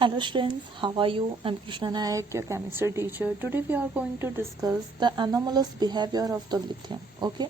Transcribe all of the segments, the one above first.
Hello students, how are you? I'm Krishna Nayak, your chemistry teacher. Today we are going to discuss the anomalous behavior of the lithium. Okay?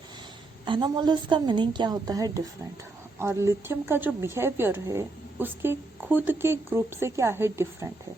Anomalous का meaning क्या होता है? Different. और lithium का जो behaviour है उसके खुद के ग्रुप से क्या है? डिफरेंट है.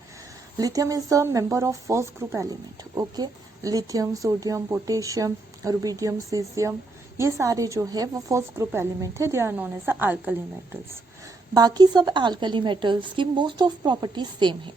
Lithium is a member of first group element. Okay, lithium, sodium, potassium, rubidium, caesium, ये सारे जो है वो फर्स्ट ग्रुप एलिमेंट है. They are known as alkali metals. बाकी सब अल्कली मेटल्स की मोस्ट ऑफ प्रॉपर्टीज सेम है,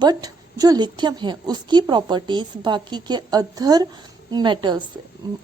बट जो लिथियम है उसकी प्रॉपर्टीज बाकी के अदर मेटल्स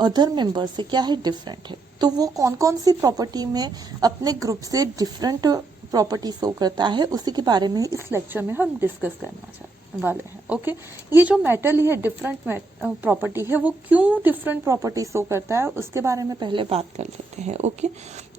अदर मेंबर से क्या है? डिफरेंट है. तो वो कौन कौन सी प्रॉपर्टी में अपने ग्रुप से डिफरेंट प्रॉपर्टी शो करता है उसी के बारे में इस लेक्चर में हम डिस्कस करना वाले हैं. ओके, ये जो मेटल है डिफरेंट प्रॉपर्टी है, वो क्यों डिफरेंट प्रॉपर्टी शो करता है उसके बारे में पहले बात कर लेते हैं. ओके,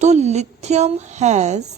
तो lithium has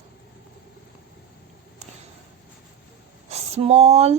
small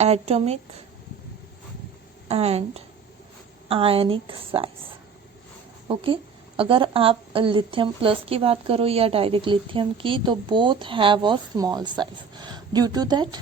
atomic and ionic size. Okay, अगर आप लिथियम प्लस की बात करो या डायरेक्ट लिथियम की, तो both have a small size. Due to that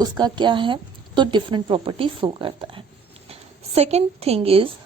उसका क्या है? तो डिफरेंट प्रॉपर्टी शो करता है. Second thing is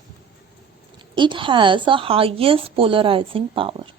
it has a highest polarising power.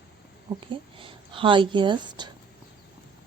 Okay, highest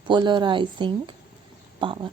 polarising power.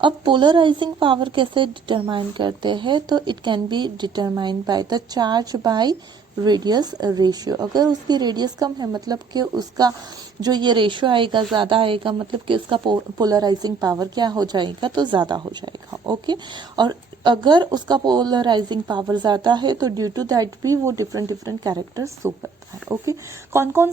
अब पोलराइजिंग पावर कैसे डिटरमाइन करते हैं? तो it can be determined by the charge by radius ratio. अगर उसकी रेडियस कम है मतलब कि उसका जो ये रेशियो आएगा ज़्यादा आएगा, मतलब कि उसका पोलराइजिंग पावर क्या हो जाएगा? तो ज़्यादा हो जाएगा. ओके, और अगर उसका पोलराइजिंग पावर ज़्यादा है तो ड्यू टू दैट भी वो डिफरेंट डिफरेंट कैरेक्टर्स शो करता है. ओके, कौन कौन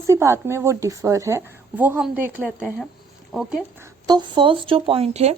सी बात में वो डिफर है वो हम देख लेते हैं. ओके, तो फर्स्ट जो पॉइंट है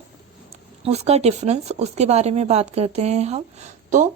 उसका डिफरेंस, उसके बारे में बात करते हैं हम. तो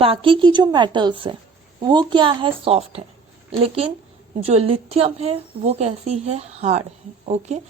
बाकी की जो मेटल्स है वो क्या है? सॉफ्ट है, लेकिन जो लिथियम है वो कैसी है? हार्ड है. Okay,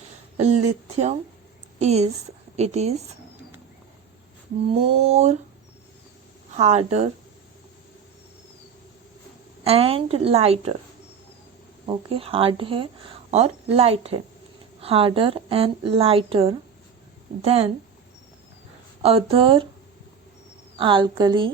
lithium it is more harder and lighter. Okay, hard है और लाइट है. harder and lighter than other alkali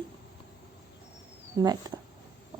metal.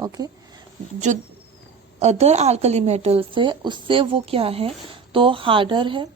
Okay, जो अदर alkali metals है उससे वो क्या है? तो हार्डर है.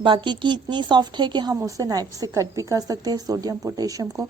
बाकी की इतनी सॉफ्ट है कि हम उससे नाइफ से कट भी कर सकते हैं सोडियम पोटेशियम को,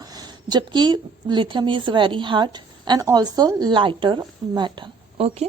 जबकि lithium is very hard and also lighter metal. Okay,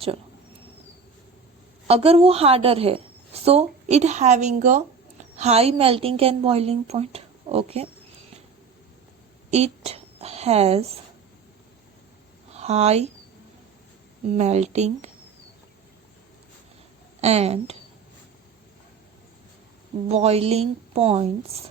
चलो, अगर वो हार्डर है so it having a high melting and boiling point. Okay, it has high melting and boiling points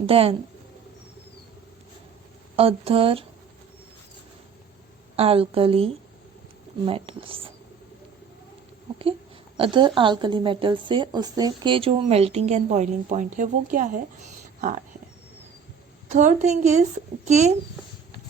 than other alkali metals. Okay, other alkali metal से उससे के जो melting and boiling point है वो क्या है? हार्ड है. थर्ड थिंग इज कि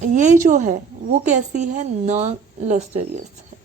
ये जो है वो कैसी है? नॉन लस्टरियस है.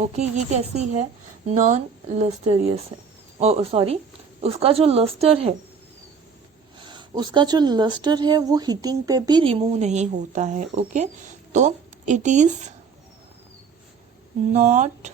ओके, ये कैसी है? नॉन लस्टरियस है. सॉरी, उसका जो लस्टर है वो हीटिंग पे भी रिमूव नहीं होता है. ओके, तो it is not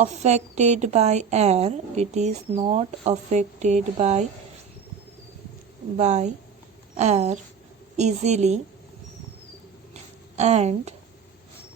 affected by air. It is not affected by air easily and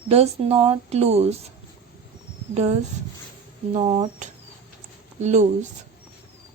does not lose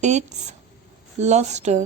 its luster.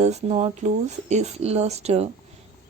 Does not lose its luster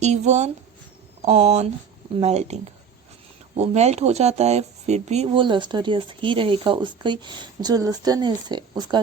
even on melting. वो melt हो जाता है फिर भी वो लस्टरियस ही रहेगा. उसकी जो लस्टरनेस है, उसका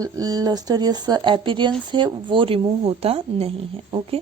लस्टरियस अपीयरेंस है वो रिमूव होता नहीं है. Okay,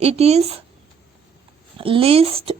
it is least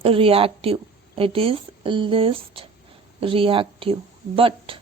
reactive but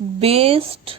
best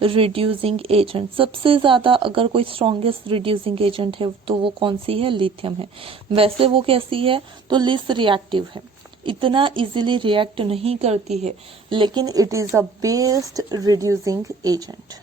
reducing agent. सबसे ज़्यादा अगर कोई स्ट्रॉन्गेस्ट रिड्यूसिंग एजेंट है तो वो कौन सी है? लिथियम है. वैसे वो कैसी है? तो लिस्ट रिएक्टिव है. इतना इजीली रिएक्ट नहीं करती है, लेकिन it is a best reducing agent.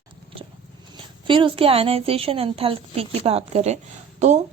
फिर उसके आयनाइजेशन एंथैल्पी की बात करें तो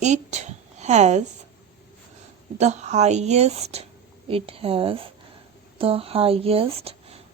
it has the highest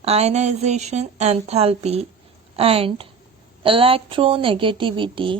ionization enthalpy and electronegativity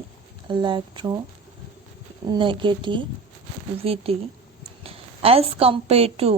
as compared to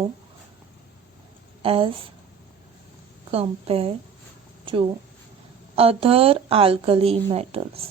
other alkali metals।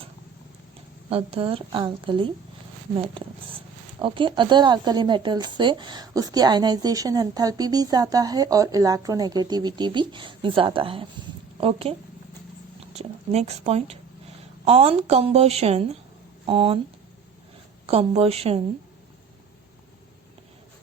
Okay, other alkali metals से उसकी आयनाइजेशन एंथैल्पी भी ज़्यादा है और इलेक्ट्रोनेगेटिविटी भी ज़्यादा है। ओके, चलो next point, on combustion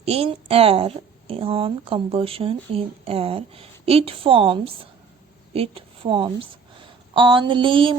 in air it forms only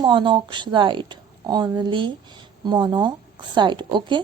monoxide। Okay,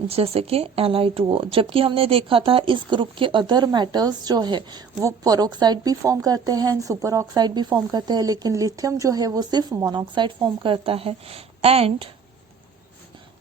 जैसे कि Li2O, जबकि हमने देखा था इस ग्रुप के अदर मेटल्स जो है वो पेरोक्साइड भी फॉर्म करते हैं एंड सुपर ऑक्साइड भी फॉर्म करते हैं, लेकिन लिथियम जो है वो सिर्फ मोनोक्साइड फॉर्म करता है। And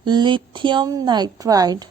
lithium nitriles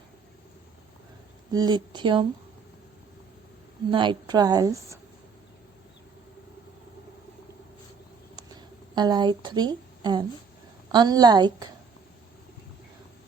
Li3n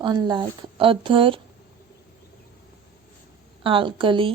unlike other alkali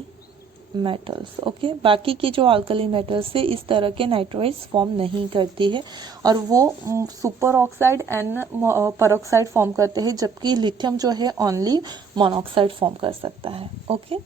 metals. Okay, बाकी की जो अल्कली मेटल्स से इस तरह के नाइट्राइड्स फॉर्म नहीं करती है और वो super oxide and peroxide form करते हैं, जबकि लिथियम जो है ओनली मोनोक्साइड फॉर्म कर सकता है। ओके,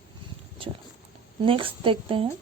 चलो नेक्स्ट देखते हैं।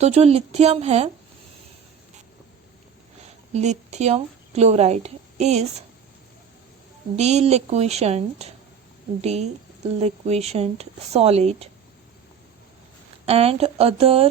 तो जो लिथियम है, lithium chloride is deliquescent solid and other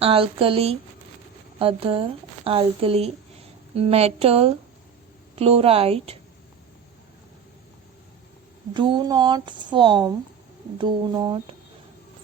alkali metal chloride do not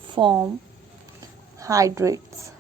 form hydrates।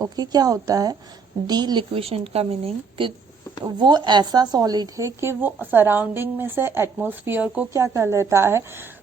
Okay, क्या होता है डीलिक्वेशन का मीनिंग कि वो ऐसा सॉलिड है कि वो सराउंडिंग में से एटमॉस्फेयर को क्या कर लेता है,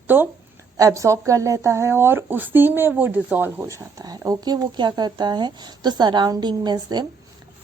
तो एब्सॉर्ब कर लेता है और उसी में वो डिसॉल्व हो जाता है। ओके, वो क्या करता है, तो सराउंडिंग में से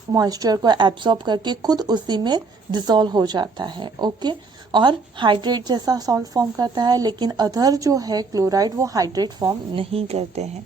मॉइस्चर को एब्सॉर्ब करके खुद उसी में डिसॉल्व हो जाता है। ओके, और हाइड्रेट जैसा सॉल्ट फॉर्म करता है, लेकिन अदर जो है क्लोराइड वो हाइड्रेट फॉर्म नहीं करते हैं।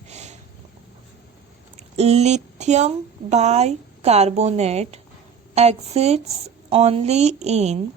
Lithium bicarbonate exists only in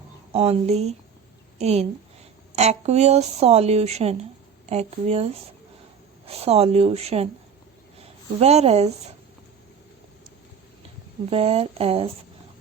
aqueous solution, whereas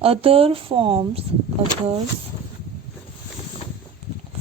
others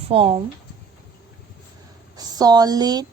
form solid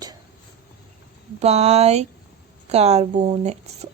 bicarbonates.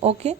Okay,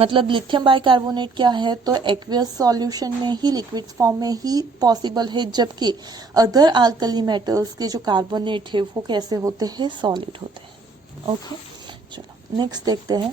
मतलब लिथियम बाइकार्बोनेट क्या है, तो एक्वियस सॉल्यूशन में ही, लिक्विड फॉर्म में ही पॉसिबल है, जबकि अदर अल्कली मेटल्स के जो कार्बोनेट है वो कैसे होते हैं, सॉलिड होते हैं। ओके, चलो नेक्स्ट देखते हैं।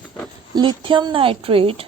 Lithium nitrate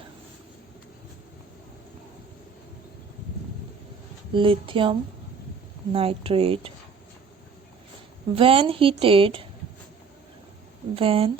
when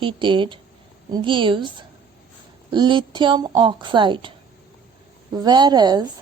heated gives lithium oxide, whereas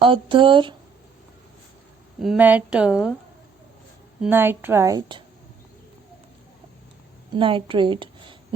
other metal nitrate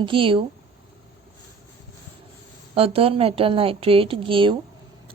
give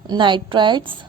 nitrites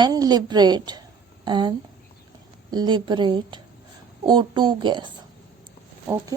and liberate O2 gas. Okay,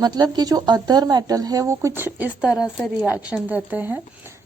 मतलब कि जो अदर मेटल है वो कुछ इस तरह से रिएक्शन देते हैं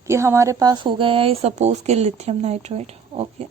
कि हमारे पास हो गया है सपोज के लिथियम नाइट्रेट। ओके,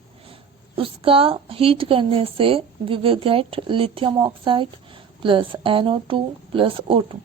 उसका हीट करने से we will get lithium oxide plus NO2 plus O2।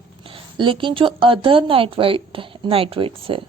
लेकिन जो अदर नाइट्रेट्स है,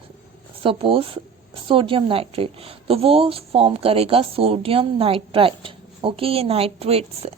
सपोज सोडियम नाइट्रेट, तो वो फॉर्म करेगा सोडियम नाइट्राइट। ओके, ये नाइट्रेट्स है,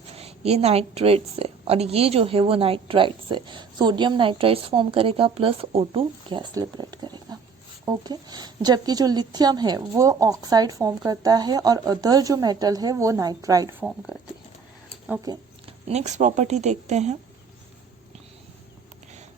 ये नाइट्रेट्स है, और ये जो है वो नाइट्राइट्स है। सोडियम नाइट्राइट्स फॉर्म करेगा प्लस O2 गैस लिबरेट करेगा। ओके, जबकि जो लिथियम है वो ऑक्साइड फॉर्म करता है और अदर जो मेटल है वो नाइट्राइट फॉर्म करती है। ओके, नेक्स्ट प्रॉपर्टी देखते हैं।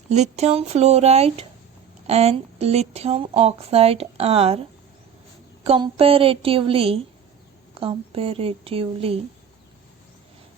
Lithium fluoride and lithium oxide are comparatively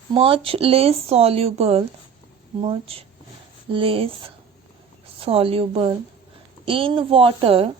much less soluble in water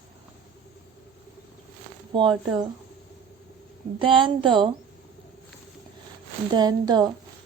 than the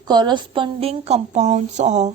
corresponding compounds of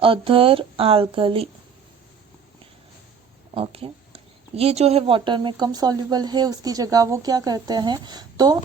other alkali। Okay, ये जो है वाटर में कम सॉल्युबल है, उसकी जगह वो क्या करते हैं, तो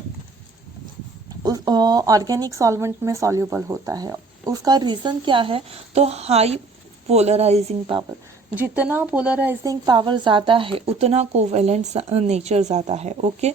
ऑर्गेनिक सॉल्वेंट में सॉल्युबल होता है। उसका रीजन क्या है, तो हाई पोलराइजिंग पावर। जितना पोलराइजिंग पावर ज्यादा है उतना कोवेलेंट नेचर ज्यादा है। Okay,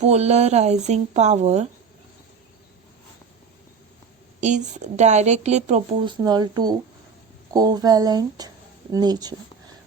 polarising power is directly proportional to covalent nature।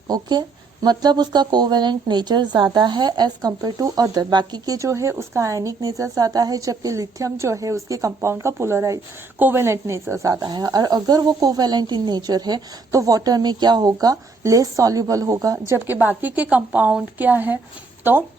Okay, मतलब उसका कोवेलेंट नेचर ज्यादा है एज कम्पेयर टू अदर। बाकी के जो है उसका आयनिक नेचर ज्यादा है, जबकि लिथियम जो है उसके कंपाउंड का कोवेलेंट नेचर ज्यादा है। और अगर वो कोवेलेंट इन नेचर है तो वाटर में क्या होगा, लेस सॉल्युबल होगा, जबकि बाकी के कंपाउंड क्या है, तो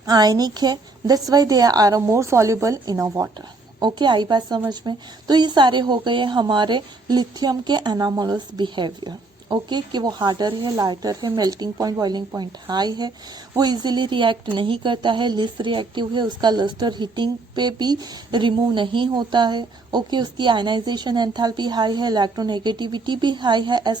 आयनिक है। That's why they are more soluble in a water. Okay, आई बात समझ में। तो ये सारे हो गए हमारे लिथियम के एनामोलस बिहेवियर। ओके, कि वो हार्डर है, लाइटर है, melting point, boiling point high है, वो इजीली रिएक्ट नहीं करता है, लेस रिएक्टिव है, उसका लस्टर हीटिंग पे भी रिमूव नहीं होता है। ओके, उसकी आयनाइजेशन एंथैल्पी हाई है, इलेक्ट्रोनेगेटिविटी भी हाई है as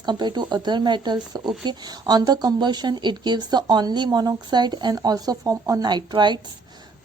compare to other metals. Okay, on the combustion it gives the only monoxide and also form on nitrites.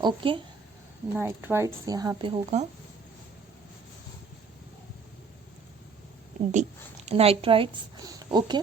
Okay, nitrites यहाँ पे होगा डी, नाइट्राइट्स। ओके,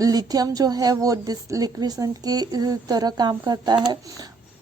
लिथियम जो है वो डिसलिक्विशन की तरह काम करता है।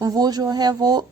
वो जो है वो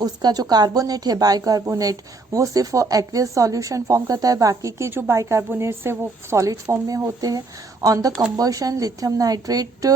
उसका जो कार्बोनेट है, बाइकार्बोनेट, वो सिर्फ एक्वियस सॉल्यूशन फॉर्म करता है, बाकी के जो बाइकार्बोनेट्स है वो सॉलिड फॉर्म में होते हैं। On the combustion lithium nitrate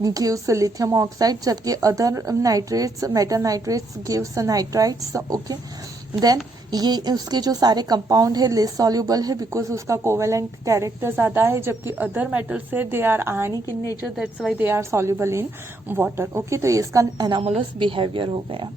gives lithium oxide, जबकि other nitrates, metal nitrates gives nitrites. Okay, then ये उसके जो सारे कंपाउंड है लेस सॉल्युबल है बिकॉज उसका कोवेलेंट कैरेक्टर ज्यादा है, जबकि अदर मेटल्स है they are ionic in nature, that's why they are soluble in water. Okay, तो इसका एनामोलस बिहेवियर हो गया।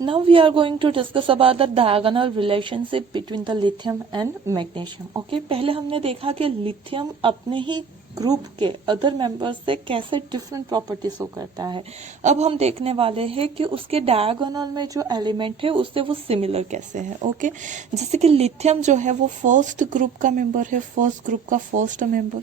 Now we are going to discuss about the diagonal relationship between the lithium and magnesium. Okay, पहले हमने देखा कि lithium अपने ही group के अदर मेंबर्स से कैसे डिफरेंट प्रॉपर्टी शो करता है। अब हम देखने वाले हैं कि उसके डायगोनल में जो एलिमेंट है उससे वो सिमिलर कैसे है। ओके, जैसे कि लिथियम जो है वो फर्स्ट ग्रुप का मेंबर है, फर्स्ट ग्रुप का फर्स्ट मेंबर।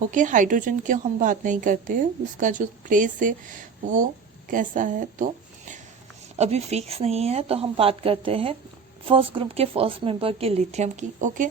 ओके, हाइड्रोजन की हम बात नहीं करते, उसका जो प्लेस है वो कैसा है तो अभी फिक्स नहीं है, तो हम बात करते हैं फर्स्ट ग्रुप के फर्स्ट मेंबर के लिथियम की। ओके,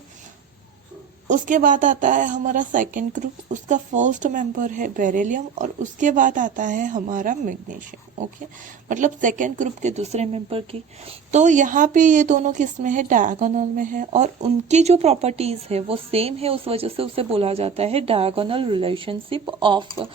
उसके बाद आता है हमारा सेकंड ग्रुप, उसका फर्स्ट मेंबर है बेरिलियम, और उसके बाद आता है हमारा मैग्नीशियम। ओके, मतलब सेकंड ग्रुप के दूसरे मेंबर की। तो यहाँ पे ये दोनों किस में है, डायगोनल में है, और उनकी जो प्रॉपर्टीज है वो सेम है, उस वजह से उसे बोला जाता है diagonal relationship of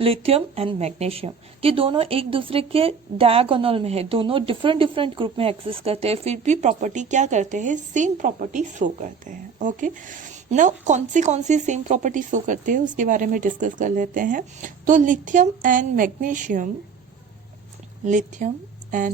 lithium and magnesium, कि दोनों एक दूसरे के डायगोनल में है, दोनों डिफरेंट डिफरेंट ग्रुप में एक्सिस्ट करते हैं, फिर भी प्रॉपर्टी क्या करते हैं, सेम प्रॉपर्टी शो करते हैं। ओके, ना कौन सी सेम प्रॉपर्टी शो करते हैं उसके बारे में डिस्कस कर लेते हैं। तो lithium and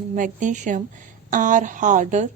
magnesium are harder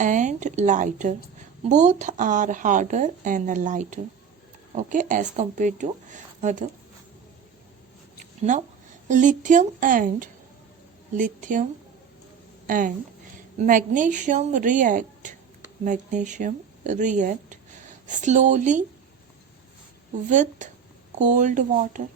and lighter, both are harder and lighter. Okay, as compared to other. Now lithium and magnesium react slowly with cold water,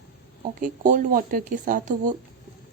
okay, cold water के साथ वो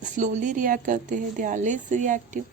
स्लोली रिएक्ट करते हैं, they are less reactive.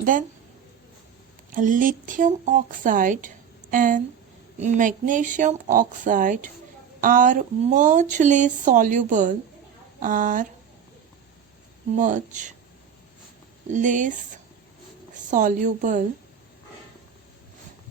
Then lithium oxide and magnesium oxide are much less soluble, are much less soluble,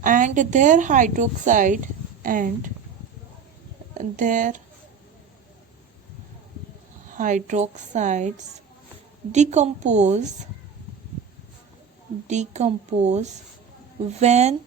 and their hydroxide and their hydroxides decompose when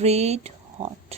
red hot,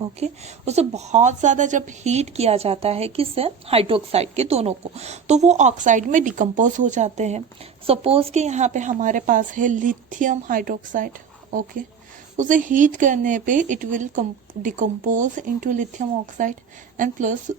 okay. उसे बहुत ज़्यादा जब heat किया जाता है किससे, हाइड्रोक्साइड के दोनों को, तो वो ऑक्साइड में डिकम्पोज हो जाते हैं। सपोज कि यहाँ पे हमारे पास है लिथियम हाइड्रोक्साइड, ओके, उसे हीट करने पे it will decompose into lithium oxide and plus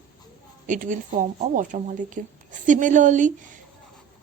it will form a water molecule. Similarly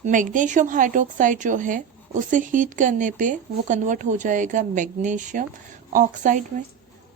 magnesium hydroxide जो है उसे हीट करने पे वो कन्वर्ट हो जाएगा मैग्नीशियम ऑक्साइड में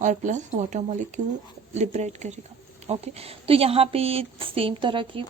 और प्लस वाटर मॉलिक्यूल लिबरेट करेगा, ओके। तो यहाँ पे ये सेम तरह की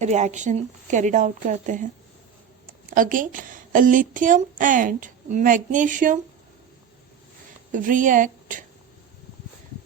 रिएक्शन कैरिड आउट करते हैं। Again lithium and magnesium react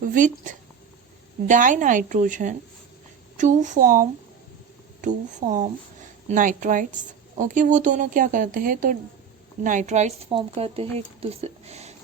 with dinitrogen to form nitrites, okay. वो दोनों क्या करते हैं, तो नाइट्राइट्स फॉर्म करते हैं एक दूसरे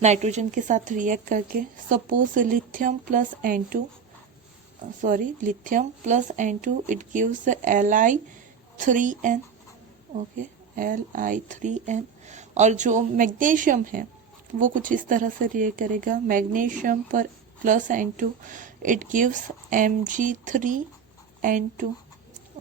नाइट्रोजन के साथ रिएक्ट करके। Suppose lithium plus N2, it gives Li3n, okay, Li3n। और जो मैग्नीशियम है वो कुछ इस तरह से रिएक्ट करेगा, मैग्नीशियम पर plus N2 it gives Mg3n2,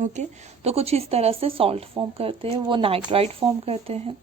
okay. तो कुछ इस तरह से सॉल्ट फॉर्म करते हैं, वो नाइट्राइट फॉर्म करते हैं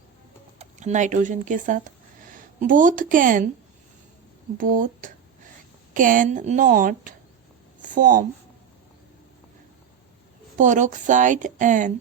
नाइट्रोजन के साथ। Both can not form peroxide and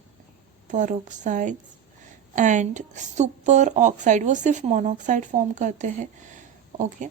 super oxide, वो सिर्फ मोनोक्साइड फॉर्म करते हैं, ओके।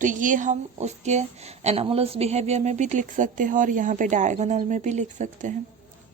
तो ये हम उसके एनामोलस बिहेवियर में भी लिख सकते हैं और यहाँ पे डायगोनल में भी लिख सकते हैं,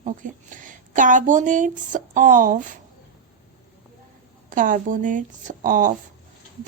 okay. Carbonates of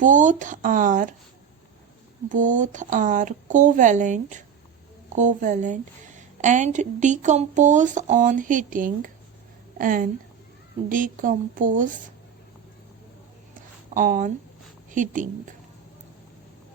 both are covalent and decompose on heating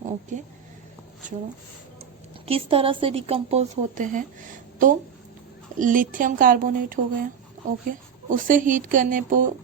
okay. चलो किस तरह से डिकम्पोज होते हैं, तो लिथियम कार्बोनेट हो गया, ओके, उसे हीट करने पर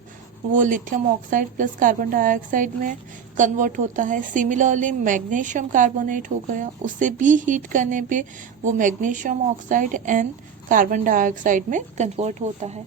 वो lithium oxide plus carbon dioxide में कन्वर्ट होता है। सिमिलरली मैग्नीशियम कार्बोनेट हो गया, उसे भी हीट करने पे वो magnesium oxide and carbon dioxide में कन्वर्ट होता है,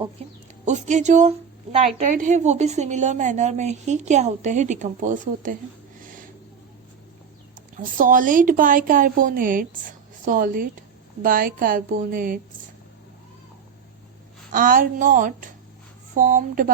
ओके। उसके जो नाइट्राइड है वो भी सिमिलर मैनर में ही क्या होते हैं, डिकम्पोज होते हैं। solid bicarbonates are not formed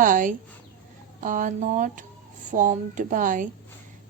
by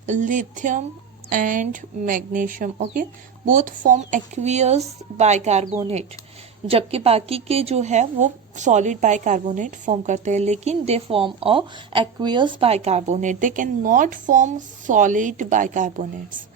lithium and magnesium, okay, both form aqueous bicarbonate, जबकि बाकी के जो है वो सॉलिड बाइकार्बोनेट फॉर्म करते हैं, लेकिन they form a aqueous bicarbonate, they can not form solid bicarbonates,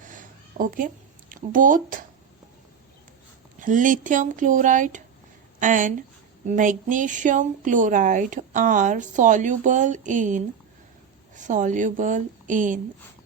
okay. Both lithium chloride and magnesium chloride are soluble in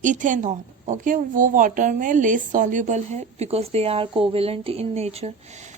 ethanol, okay. वो वाटर में लेस soluble है because they are covalent in nature,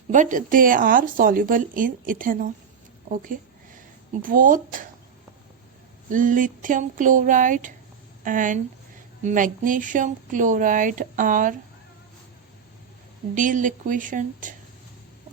but they are soluble in ethanol, okay. Both lithium chloride and magnesium chloride are deliquescent,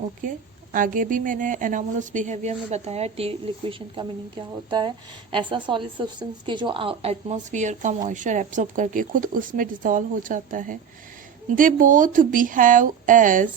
okay. आगे भी मैंने anomalous behaviour में बताया डीलिक्वेशन का meaning क्या होता है। ऐसा सॉलिड सब्सटेंस के जो एटमॉस्फेयर का मॉइस्चर एब्सॉर्ब करके खुद उसमें डिसॉल्व हो जाता है। They both behave as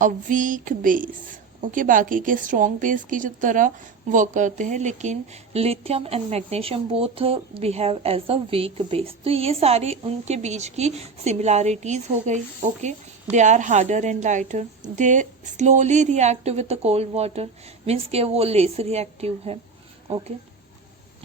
a weak base, okay, बाकी के स्ट्रॉन्ग बेस की जो तरह वर्क करते हैं, लेकिन lithium and magnesium both behave as a weak base. तो ये सारी उनके बीच की सिमिलैरिटीज हो गई। Okay, they are harder and lighter, they slowly react with cold water, means के वो लेस रिएक्टिव है। Okay,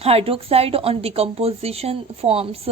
hydroxide on decomposition forms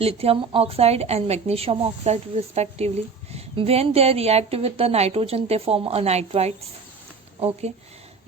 lithium oxide and magnesium oxide respectively. When they react with the nitrogen, they form a nitrides. Okay,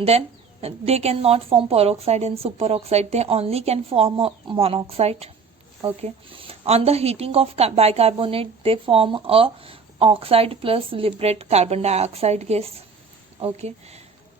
then they cannot form peroxide and superoxide, they only can form a monoxide. Okay, on the heating of bicarbonate, they form a oxide plus liberate carbon dioxide gas. Okay,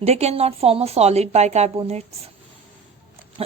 they cannot form a solid bicarbonates.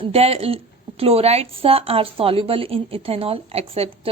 Their chlorides are soluble in ethanol except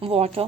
water,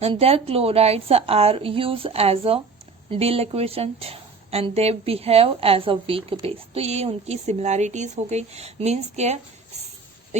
and their chlorides are used as a deliquescent and they behave as a weak base. तो ये उनकी similarities हो गई, means के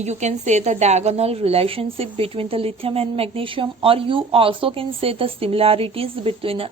you can say the diagonal relationship between the lithium and magnesium, or you also can say the similarities between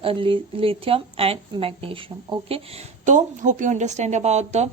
lithium and magnesium. Okay, so hope you understand about the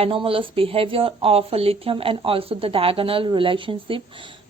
anomalous behavior of lithium and also the diagonal relationship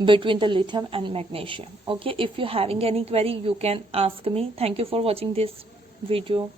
between the lithium and magnesium. Okay, if you're having any query, you can ask me. Thank you for watching this video.